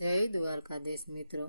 જય દ્વારકાધીશ મિત્રો।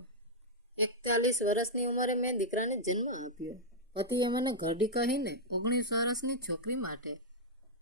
41 વર્ષની ઉંમરે મેં દીકરાને જન્મ આપ્યો। પતિએ મને ઘરડી કહીને 19 વર્ષની છોકરી માટે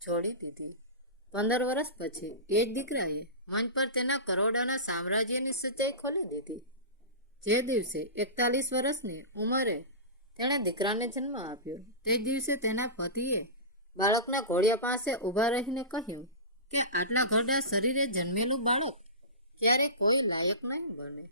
છોડી દીધી। 15 વર્ષ પછી એ જ દીકરાએ મંચ પર તેના કરોડોના સામ્રાજ્યની સચ્ચાઈ ખોલી દીધી। જે દિવસે 41 વર્ષની ઉંમરે તેણે દીકરાને જન્મ આપ્યો તે દિવસે તેના પતિએ બાળકના ઘોડિયા પાસે ઊભા રહીને કહ્યું કે આટલા ઘરડા શરીરે જન્મેલું બાળક ક્યારેય કોઈ લાયક નહીં બને।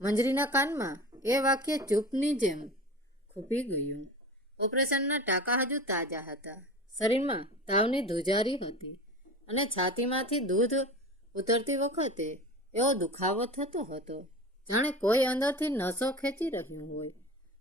મંજરીના કાનમાં એ વાક્ય ચૂપની જેમ ખૂપી ગયું। ઓપરેશનના ટાંકા હજુ તાજા હતા, શરીરમાં તાવની ધુજારી હતી અને છાતીમાંથી દૂધ ઉતરતી વખતે એવો દુખાવો થતો હતો જાણે કોઈ અંદરથી નસો ખેંચી રહ્યું હોય।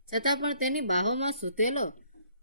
છતાં પણ તેની બાહોમાં સૂતેલો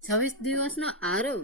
26 દિવસનો આરવ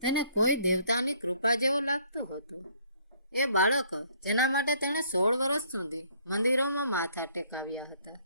તેને કોઈ દેવતાની કૃપા જેવો લાગતો હતો। એ બાળક જેના માટે તેણે 16 વર્ષ સુધી મંદિરોમાં માથા ટેકાવ્યા હતા,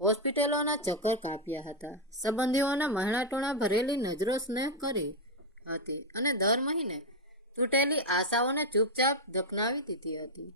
હોસ્પિટલોના ચક્કર કાપ્યા હતા, સંબંધીઓના મહેણાટોણા ભરેલી નજરો સ્નેહ કરી હતી અને દર મહિને તૂટેલી આશાઓને ચૂપચાપ દફનાવી દીધી હતી।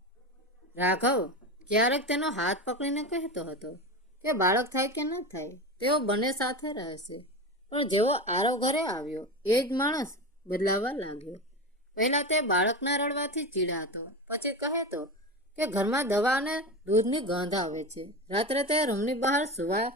રાઘવ ક્યારેક તેનો હાથ પકડીને કહેતો હતો કે બાળક થાય કે ન થાય તેઓ બંને સાથે રહેશે, પણ જેવો આરવ ઘરે આવ્યો એ જ માણસ બદલાવા લાગ્યો। પહેલાં તે બાળકના રડવાથી ચીડાતો, પછી કહેતો કે ઘરમાં દવા અને દૂધની ગંધ આવે છે। રાત્રે તે રૂમની બહાર સૂવા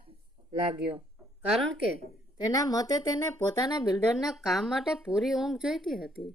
લાગ્યો કારણ કે તેના મતે તેને પોતાના બિલ્ડરના કામ માટે પૂરી ઊંઘ જોઈતી હતી।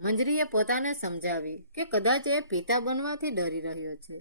મંજરીએ પોતાને સમજાવી કે કદાચ એ પિતા બનવાથી ડરી રહ્યો છે,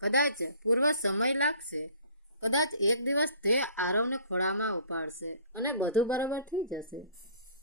કદાચ પૂર્વ સમય લાગશે, કદાચ એક દિવસ તે આરવને ખોળામાં ઉપાડશે અને બધું બરાબર થઈ જશે।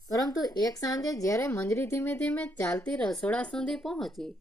પરંતુ એક સાંજે જ્યારે મંજરી ધીમે ધીમે ચાલતી રસોડા સુધી પહોંચી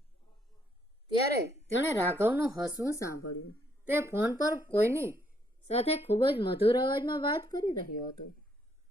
ત્યારે તેણે રાઘવનું હસવું સાંભળ્યું। તે ફોન પર કોઈની સાથે ખૂબ જ મધુર અવાજમાં વાત કરી રહ્યો હતો।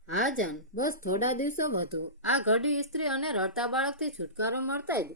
હા જાન, બસ થોડા દિવસો વધુ આ ઘરડી સ્ત્રી અને રડતા બાળકથી છુટકારો મળતા જ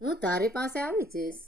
હું તારી પાસે આવી જઈશ।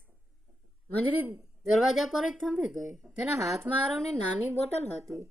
મંજરી દરવાજા પર જ થંભી ગઈ। તેના હાથમાં આરવની નાની બોટલ હતી।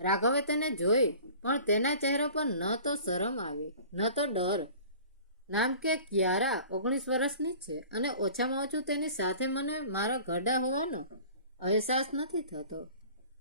રાઘવે તેને જોઈ પણ તેના ચહેરા પર ન તો શરમ આવી ન તો ડર। નામ કે કિયારા 19 વર્ષની છે અને ઓછામાં ઓછું તેની સાથે મને મારા ઘરડા હોવાનો અહેસાસ નથી થતો।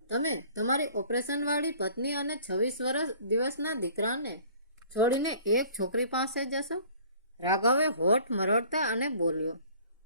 તમે તમારી ઓપરેશનવાળી પત્ની અને 26 દિવસના દીકરાને છોડીને એક છોકરી પાસે જશો? રાઘવે હોઠ મરડતા અને બોલ્યો,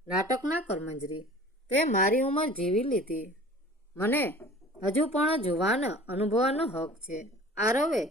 નાટક ના કર મંજરી, તે મારી ઉંમર જીવી લીધી, મને હજુ પણ જુવાન અનુભવવાનો હક છે। આરવે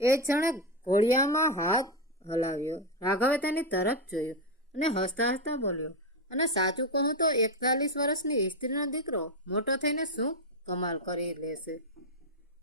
એ ક્ષણે ઘોડિયામાં હાથ હલાવ્યો। રાઘવે તેની તરફ જોયું અને હસતા હસતા બોલ્યો, અને સાચું કહું તો 41 વર્ષની સ્ત્રીનો દીકરો મોટો થઈને શું કમાલ કરી લેશે,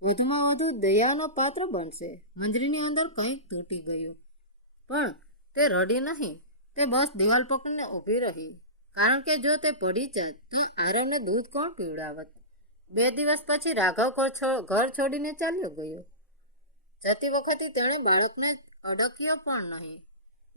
વધુમાં વધુ દયાનો પાત્ર બનશે। મંજરીની અંદર કંઈક તૂટી ગયું, પણ તે રડી નહીં, તે બસ દિવાલ પકડીને ઊભી રહી, કારણ કે જો તે પડી જાત તો આરવને દૂધ કોણ પીવડાવત। 2 દિવસ પછી રાઘવ ઘર છોડીને ચાલ્યો ગયો। જતી વખતે તેણે બાળકને અડક્યો પણ નહીં,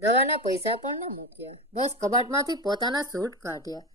દવાના પૈસા પણ ન મૂક્યા, બસ કબાટમાંથી પોતાના સૂટ કાઢ્યા,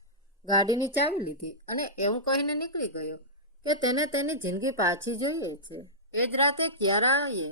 ગાડીની ચાવી લીધી અને એવું કહીને નીકળી ગયો કે તેને તેની જિંદગી પાછી જોઈએ છે। એ જ રાતે કિયારાએ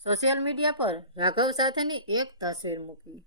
સોશિયલ મીડિયા પર રાઘવ સાથેની એક તસવીર મૂકી।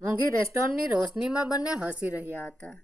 મોંઘી રેસ્ટોરન્ટની રોશનીમાં બંને હસી રહ્યા હતા।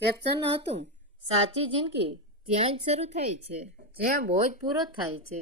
કેપ્શન હતું, સાચી જિંદગી ત્યાં જ શરૂ થાય છે જ્યાં બોજ પૂરો થાય છે।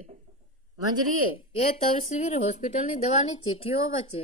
મંજરીએ એ તસવીર હોસ્પિટલની દવાની ચીઠીઓ વચ્ચે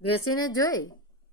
બેસીને જોઈ।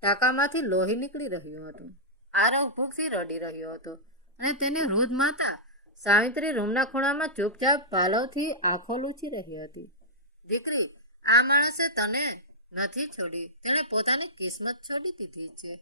ટાંકામાંથી લોહી નીકળી રહ્યું હતું, આરવ ભૂખથી રડી રહ્યો હતો અને તેની વૃદ્ધ માતા સાવિત્રી રૂમના ખૂણામાં ચૂપચાપ પાલવથી આંખો લૂછી રહી હતી। દીકરી, આ માણસે તને નથી છોડી, તેણે પોતાની કિસ્મત છોડી દીધી છે।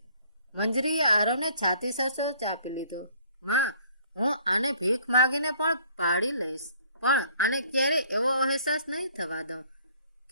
મંજરીએ આરવને છાતી સરસો ચાપી લીધો। માં, હું આને ભીખ માગીને પણ પાડી લઈશ, પણ આને ક્યારેય એવો અહેસાસ નહીં થવા દઉં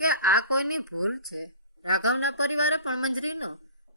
કે આ કોઈની ભૂલ છે। રાઘવના પરિવારે પણ મંજરીનો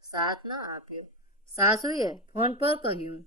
સાથ ન આપ્યો। સાસુએ ફોન પર કહ્યું,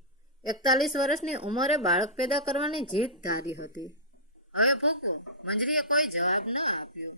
41 વર્ષની ઉંમરે બાળક પેદા કરવાની જીદ ધારી હતી, હવે ભોગવું। મંજરીએ કોઈ જવાબ ન આપ્યો।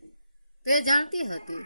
તે જાણતી હતી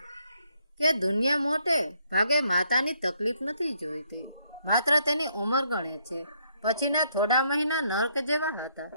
કે દુનિયા મોટે ભાગે માતાની તકલીફ નથી જોઈતી, માત્ર તેની ઉંમર ગણે છે। પછીના થોડા મહિના નર્ક જેવા હતા।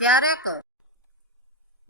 ક્યારેક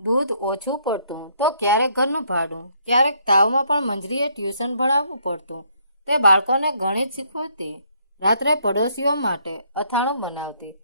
દૂધ ઓછું પડતું તો ક્યારેક ઘરનું ભાડું, ક્યારેક તાવમાં પણ મંજરીએ ટ્યુશન ભણાવવું પડતું। તે બાળકોને ગણિત શીખવતી, રાત્રે પડોશીઓ માટે અથાણું બનાવતી,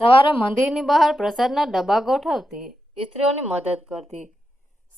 સવારે મંદિરની બહાર પ્રસાદના ડબ્બા ગોઠવતી, સ્ત્રીઓની મદદ કરતી.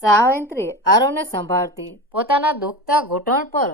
સાવિત્રી આરવને સંભાળતી, પોતાના દુખતા ઘૂંટણ પર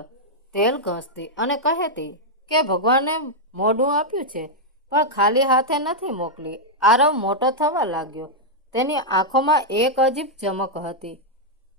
તેલ ઘસતી અને કહેતી કે ભગવાને મોઢું આપ્યું છે પણ ખાલી હાથે નથી મોકલી. આરવ મોટો થવા લાગ્યો. તેની આંખોમાં એક અજીબ ચમક હતી.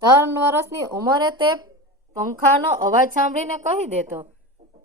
3 વર્ષની ઉંમરે તે પંખાનો અવાજ સાંભળીને કહી દેતો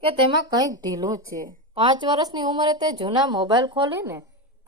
કે તેમાં કંઈક ઢીલું છે. 5 વર્ષની ઉંમરે તે જૂના મોબાઈલ ખોલીને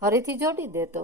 ફરીથી જોડી દેતો.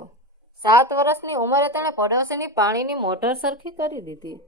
7 વર્ષની ઉંમરે તેણે પડોશીની પાણીની મોટર સરખી કરી દીધી,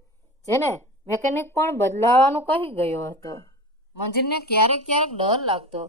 જેને મેકેનિક પણ બદલાવાનું કહી ગયો હતો. મંજરીને ક્યારેક ક્યારેક ડર લાગતો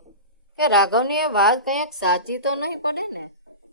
કે રાઘવની એ વાત કંઈક સાચી તો નહીં પડે ને,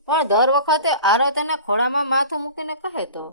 પણ દર વખતે આરવ તેના ખોળામાં માથું મૂકીને કહેતો,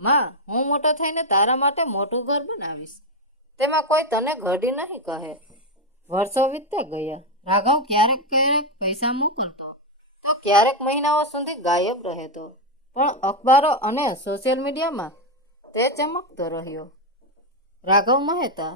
માં, હું મોટો થઈને તારા માટે મોટું ઘર બનાવીશ, તેમાં કોઈ તને ઘડી નહીં કહે. વર્ષો વીતતા ગયા. રાઘવ ક્યારેક ક્યારેક પૈસા મોકલતો તો ક્યારેક મહિનાઓ સુધી ગાયબ રહેતો, પણ અખબારો અને સોશિયલ મીડિયામાં તે ચમકતો રહ્યો. રાઘવ મહેતા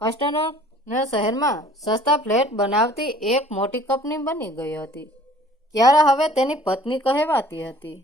કસ્ટનર શહેરમાં સસ્તા ફ્લેટ બનાવતી એક મોટી કંપની બની ગઈ હતી. ક્યારે હવે તેની પત્ની કહેવાતી હતી,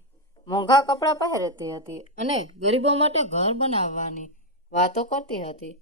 મોંઘા કપડાં પહેરતી હતી અને ગરીબો માટે ઘર બનાવવાની વાતો કરતી હતી.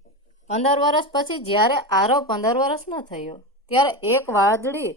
15 વર્ષ પછી જ્યારે આરવ 15 વર્ષનો થયો ત્યારે એક વાદળી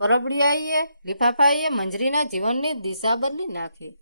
પરબડિયાઈએ લિફાફાઈએ મંજરીના જીવનની દિશા બદલી નાખી.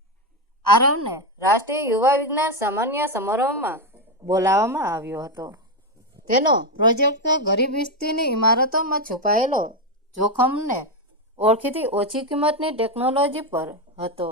આરવને રાષ્ટ્રીય યુવા વિજ્ઞાન સામાન્ય સમારોહમાં બોલાવવામાં આવ્યો હતો. તેનો પ્રોજેક્ટ ગરીબ વસ્તીની ઇમારતોમાં છુપાયેલો જોખમને ઓળખીતી ઓછી કિંમતની ટેકનોલોજી પર હતો.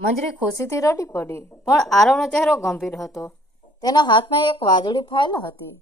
મંજરી ખુશીથી રડી પડી, પણ આરવનો ચહેરો ગંભીર હતો. તેના હાથમાં એક વાદળી ફાઇલ હતી,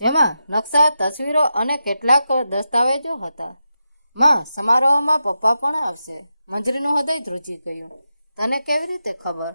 જેમાં નકશા, તસવીરો અને કેટલાક દસ્તાવેજો હતા. માં, સમારોહમાં પપ્પા પણ આવશે. મંજરીનું હૃદય ધ્રુજી ગયું. તને કેવી રીતે ખબર?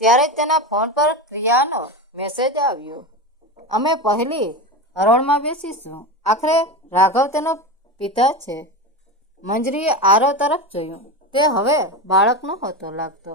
ત્યારે જ તેના ફોન પર પ્રિયાનો મેસેજ આવ્યો, અમે પહેલી હરોળમાં બેસીશું. આખરે રાઘવ તેનો પિતા છે. મંજરીએ આરવ તરફ જોયું. તે હવે બાળક નહોતો લાગતો.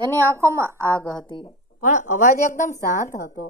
તેની આંખોમાં આગ હતી, પણ અવાજ એકદમ શાંત હતો.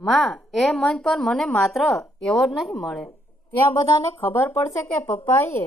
માં, એ મંચ પર મને માત્ર એવોર્ડ નહીં મળે, ત્યાં બધાને ખબર પડશે કે પપ્પાએ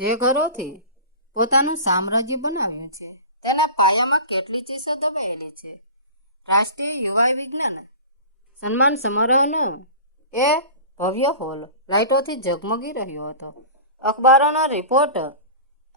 જે ઘરોથી પોતાનું સામ્રાજ્ય બનાવ્યું છે તેના પાયામાં કેટલી ચીસો દબાયેલી છે. રાષ્ટ્રીય યુવા વિજ્ઞાન સન્માન સમારોહનો એ ભવ્ય હોલ લાઇટોથી ઝગમગી રહ્યો હતો. અખબારોના રિપોર્ટ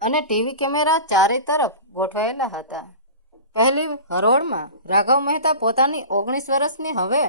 અને ટીવી કેમેરા ચારે તરફ ગોઠવાયેલા હતા. પહેલી હરોળમાં રાઘવ મહેતા પોતાની 19 વર્ષની હવે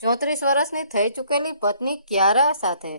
34 વર્ષની થઈ ચૂકેલી પત્ની ક્યારા સાથે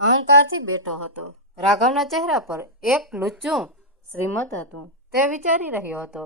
અહંકારથી બેઠો હતો. રાઘવના ચહેરા પર એક લુચ્ચું શ્રીમત હતું. તે વિચારી રહ્યો હતો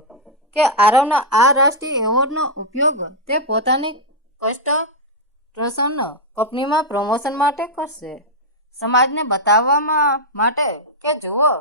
કે આરવના આ રાષ્ટ્રીય એવોર્ડનો ઉપયોગ તે પોતાની કન્સ્ટ્રક્શન કંપનીમાં પ્રમોશન માટે કરશે, સમાજને બતાવવા માટે કે જુઓ,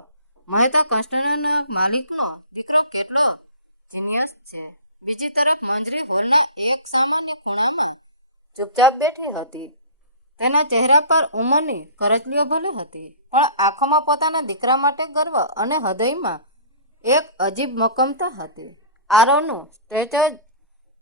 મહેતા કન્સ્ટ્રક્શનના માલિકનો દીકરો કેટલો જીનિયસ છે. બીજી તરફ મંજરી હોલના એક સામાન્ય ખૂણામાં ચૂપચાપ બેઠી હતી. તેના ચહેરા પર ઉંમરની કરચલીઓ ભલે હતી, પણ આંખોમાં પોતાના દીકરા માટે ગર્વ અને હૃદયમાં એક અજીબ મક્કમતા હતી. આરવનું સ્ટેજ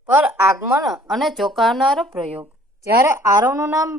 પર આગમન અને ચોંકાવનારો પ્રયોગ. જ્યારે આરવનું નામ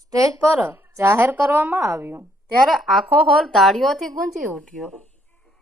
સ્ટેજ પર જાહેર કરવામાં આવ્યું ત્યારે આખો હોલ તાળીઓથી ગુંજી ઉઠ્યો.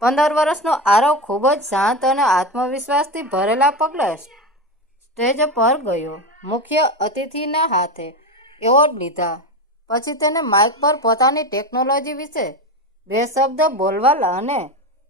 15 વર્ષનો આરવ ખૂબ જ શાંત અને આત્મવિશ્વાસથી ભરેલા પગલે સ્ટેજ પર ગયો. મુખ્ય અતિથિના હાથે એવોર્ડ લીધા પછી તેને માઇક પર પોતાની ટેકનોલોજી વિશે 2 શબ્દ બોલવા અને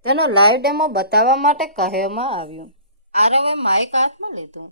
તેનો લાઈવ ડેમો બતાવવા માટે કહેવામાં આવ્યું. આરવે માઇક હાથમાં લીધું,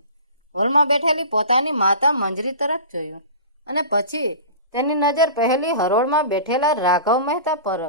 હોલમાં બેઠેલી પોતાની માતા મંજરી તરફ જોયું અને પછી તેની નજર પહેલી હરોળમાં બેઠેલા રાઘવ મહેતા પર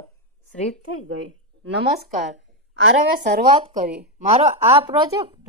સ્થિર થઈ ગઈ. નમસ્કાર, આરવે શરૂઆત કરી. મારો આ પ્રોજેક્ટ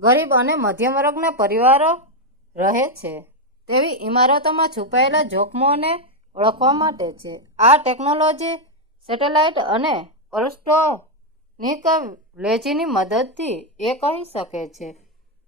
ગરીબ અને મધ્યમ વર્ગના પરિવારો રહે છે તેવી ઇમારતોમાં છુપાયેલા જોખમોને ઓળખવા માટે છે. આ ટેકનોલોજી સેટેલાઇટ અને ઇલેક્ટ્રોનિક લેજીની મદદથી એ કહી શકે છે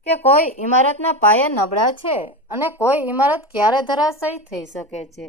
કે કોઈ ઇમારતના પાયા નબળા છે અને કોઈ ઇમારત ક્યારે ધરાશાયી થઈ શકે છે.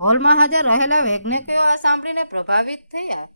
હોલમાં હાજર રહેલા વૈજ્ઞાનિકો આ સાંભળીને પ્રભાવિત થયા.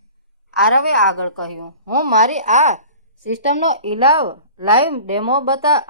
આરવે આગળ કહ્યું, હું મારી આ સિસ્ટમનો લાઈવ ડેમો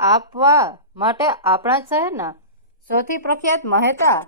આપવા માટે આપણા શહેરના સૌથી પ્રખ્યાત મહેતા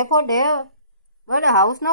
એફોર્ડેબલ હાઉસનો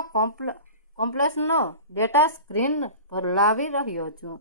કોમ્પ્લેક્સનો ડેટા સ્ક્રીન પર લાવી રહ્યો છું.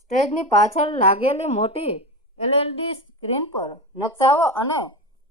સ્ટેજની પાછળ લાગેલી મોટી એલઈડી સ્ક્રીન પર નકશાઓ અને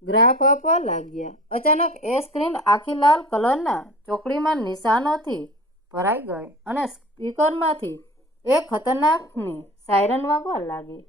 ગ્રાફ આપવા લાગ્યા. અચાનક એ સ્ક્રીન આખી લાલ કલરના ચોકડીમાં નિશાનોથી ભરાઈ ગઈ અને સ્પીકરમાંથી એક ખતરનાકની સાયરન વાગવા લાગી.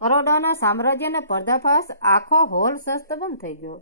કરોડોના સામ્રાજ્યને પર્દાફાશ. આખો હોલ સસ્તબંધ થઈ ગયો.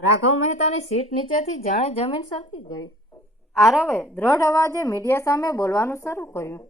રાઘવ મહેતાની સીટ નીચેથી જાણે જમીન સરકી ગઈ. આરવે દ્રઢ અવાજે મીડિયા સામે બોલવાનું શરૂ કર્યું.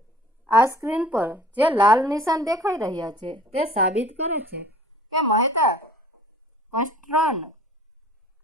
આ સ્ક્રીન પર જે લાલ નિશાન દેખાઈ રહ્યા છે તે સાબિત કરે છે કે મહેતા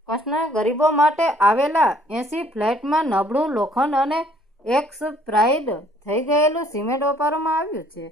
કસ્ટના ગરીબો માટે આવેલા 80 ફ્લેટમાં નબળું લોખંડ અને એક્સપાયર્ડ થઈ ગયેલું સિમેન્ટ વાપરવામાં આવ્યું છે.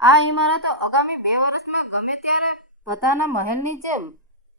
આ ઇમારતો આગામી 2 વર્ષમાં ગમે ત્યારે પોતાના મહેલની જેમ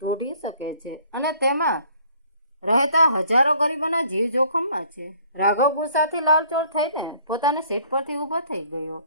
તૂટી શકે છે અને તેમાં રહેતા હજારો ગરીબોના જીવ જોખમમાં છે. રાઘવ ગુસ્સાથી લાલચોળ થઈને પોતાની સીટ પરથી ઊભો થઈ ગયો.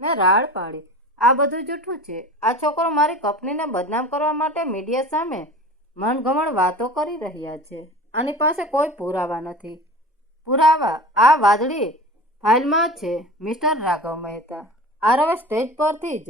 મેં રાડ પાડી, આ બધું જૂઠું છે. આ છોકરો મારી કંપનીને બદનામ કરવા માટે મીડિયા સામે મનગમણ વાતો કરી રહ્યા છે. આની પાસે કોઈ પુરાવા નથી. પુરાવા આ વાદળી ફાઇલમાં છે, મિસ્ટર રાઘવ મહેતા. આરવે સ્ટેજ પરથી જ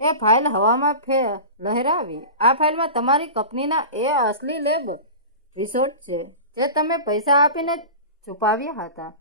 એ ફાઇલ હવામાં લહેરાવી. આ ફાઇલમાં તમારી કંપનીના એ અસલી લેબ રિસોર્ટ છે જે તમે પૈસા આપીને છુપાવ્યા હતા.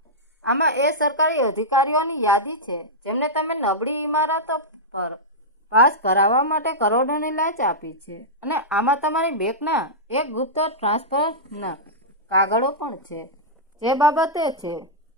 આમાં એ સરકારી અધિકારીઓની યાદી છે જેમને તમે નબળી ઇમારતો પર પાસ કરાવવા માટે કરોડોની લાંચ આપી છે. અને આમાં તમારી બેંકના એક ગુપ્ત ટ્રાન્સફરના કાગળો પણ છે જે બાબતે છે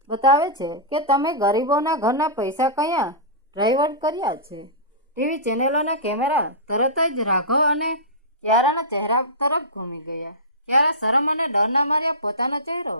બતાવે છે કે તમે ગરીબોના ઘરના પૈસા કયા ડાયવર્ટ કર્યા છે. ટીવી ચેનલોના કેમેરા તરત જ રાઘવ અને ક્યારાના ચહેરા તરફ ઘૂમી ગયા. ક્યારે શરમ અને ડરના માર્યા પોતાનો ચહેરો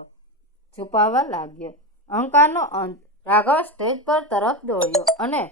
છુપાવવા લાગ્યો. અહંકારનો અંત. રાઘવ સ્ટેજ પર તરફ દોડ્યો અને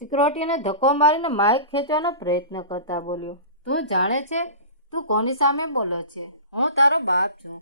સિક્યુરિટીને ધક્કો મારીને માઇક ખેંચવાનો પ્રયત્ન કરતા બોલ્યો, તું જાણે છે તું કોની સામે બોલો છે? હું તારો બાપ છું.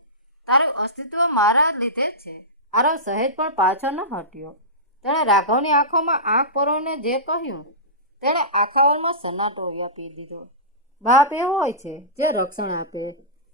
તારું અસ્તિત્વ મારા લીધે છે. આરવ સહેજ પણ પાછો ન હટ્યો. તેણે રાઘવની આંખોમાં આંખ પરોવીને જે કહ્યું તેણે આખા હોલમાં સન્નાટો વ્યાપી દીધો. બાપ એવો હોય છે જે રક્ષણ આપે,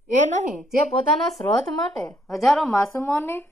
એ નહીં જે પોતાના સ્વાર્થ માટે હજારો માસૂમોની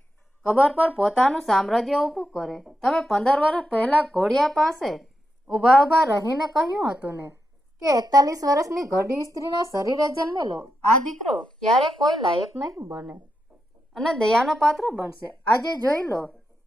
કબર પર પોતાનું સામ્રાજ્ય ઊભું કરે. તમે 15 વર્ષ પહેલા ઘોડિયા પાસે ઊભા રહીને કહ્યું હતું ને કે 41 વર્ષની ઘરડી સ્ત્રીના શરીરે જન્મેલો આ દીકરો ક્યારે કોઈ લાયક નહીં બને અને દયાનો પાત્ર બનશે. આજે જોઈ લો,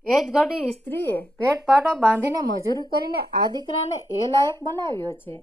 એ જ ઘરડી સ્ત્રીએ પેટ પાટો બાંધીને મજૂરી કરીને આ દીકરાને એ લાયક બનાવ્યો છે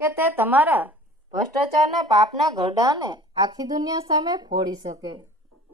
કે તે તમારા ભ્રષ્ટાચારના પાપના ગરડાને આખી દુનિયા સામે ફોડી શકે.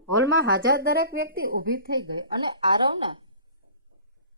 હોલમાં હાજર દરેક વ્યક્તિ ઊભી થઈ ગઈ અને આરવના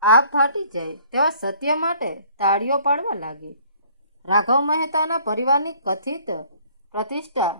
આગ ફાટી જાય તેવા સત્ય માટે તાળીઓ પાડવા લાગી. રાઘવ મહેતાના પરિવારની કથિત પ્રતિષ્ઠા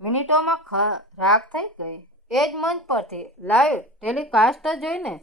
મિનિટોમાં રાખ થઈ ગઈ. એ જ મંચ પરથી લાઈવ ટેલિકાસ્ટ જોઈને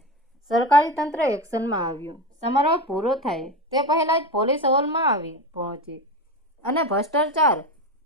સરકારી તંત્ર એક્શનમાં આવ્યું. સમારોહ પૂરો થાય તે પહેલાં જ પોલીસ હોલમાં આવી પહોંચી અને ભ્રષ્ટાચાર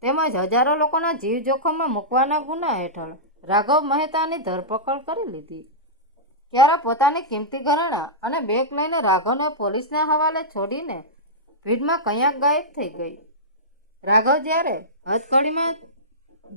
તેમજ હજારો લોકોના જીવ જોખમમાં મૂકવાના ગુના હેઠળ રાઘવ મહેતાની ધરપકડ કરી લીધી. ક્યારા પોતાની કિંમતી ઘરેણાં અને બેગ લઈને રાઘવને પોલીસના હવાલે છોડીને ભીડમાં ક્યાંક ગાયબ થઈ ગઈ. રાઘવ જ્યારે હથકડીમાં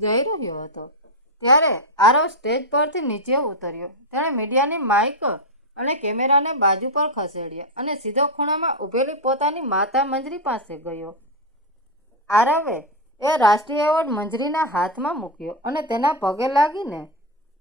જઈ રહ્યો હતો ત્યારે આરવ સ્ટેજ પરથી નીચે ઉતર્યો. તેણે મીડિયાની માઇક અને કેમેરાને બાજુ પર ખસેડ્યા અને સીધો ખૂણામાં ઊભેલી પોતાની માતા મંજરી પાસે ગયો. આરવે એ રાષ્ટ્રીય એવોર્ડ મંજરીના હાથમાં મૂક્યો અને તેના પગે લાગીને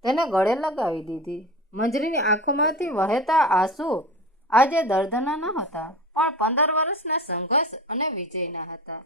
તેને ગળે લગાવી દીધી. મંજરીની આંખોમાંથી વહેતા આંસુ આજે દર્દના ન હતા પણ 15 વર્ષના સંઘર્ષ અને વિજયના હતા.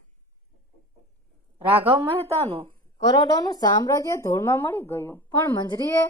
રાઘવ મહેતાનું કરોડોનું સામ્રાજ્ય ધૂળમાં મળી ગયું પણ મંજરીએ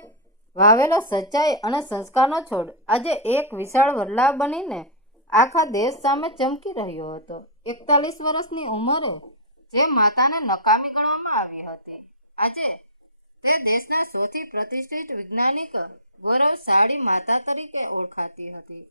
વાવેલો સચ્ચાઈ અને સંસ્કારનો છોડ આજે એક વિશાળ વડલા બનીને આખા દેશ સામે ચમકી રહ્યો હતો. 41 વર્ષની ઉંમરે જે માતાને નકામી ગણવામાં આવી હતી આજે તે દેશના સૌથી પ્રતિષ્ઠિત વૈજ્ઞાનિક ગૌરવશાળી માતા તરીકે ઓળખાતી હતી.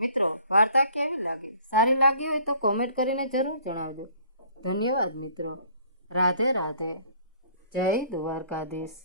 મિત્રો, વાર્તા કેવી લાગી? સારી લાગી હોય તો કોમેન્ટ કરીને જરૂર જણાવજો. ધન્યવાદ મિત્રો. રાધે રાધે. જય દ્વારકાધીશ.